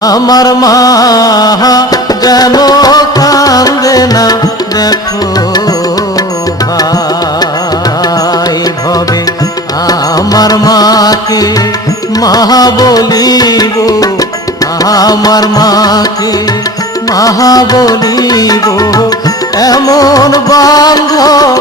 আমার মা যেন কান্দে না দেখো ভাই ভবে আমার মাকে মা বলিব, আমার মাকে মা বলিব, এমন বান্ধব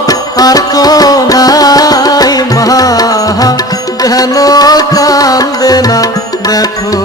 আর তো নাই। মা যেন কান্দে না দেখো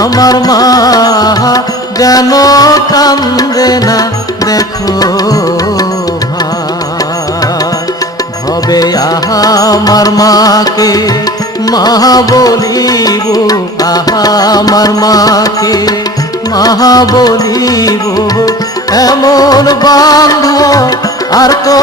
আমার মা যেন কান্দে না দেখো ভাই ভবে আমার মাকে মা বলিব, আমার মাকে মা বলিব, এমন বান্ধব আর তো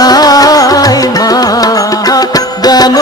নাই। মা যেন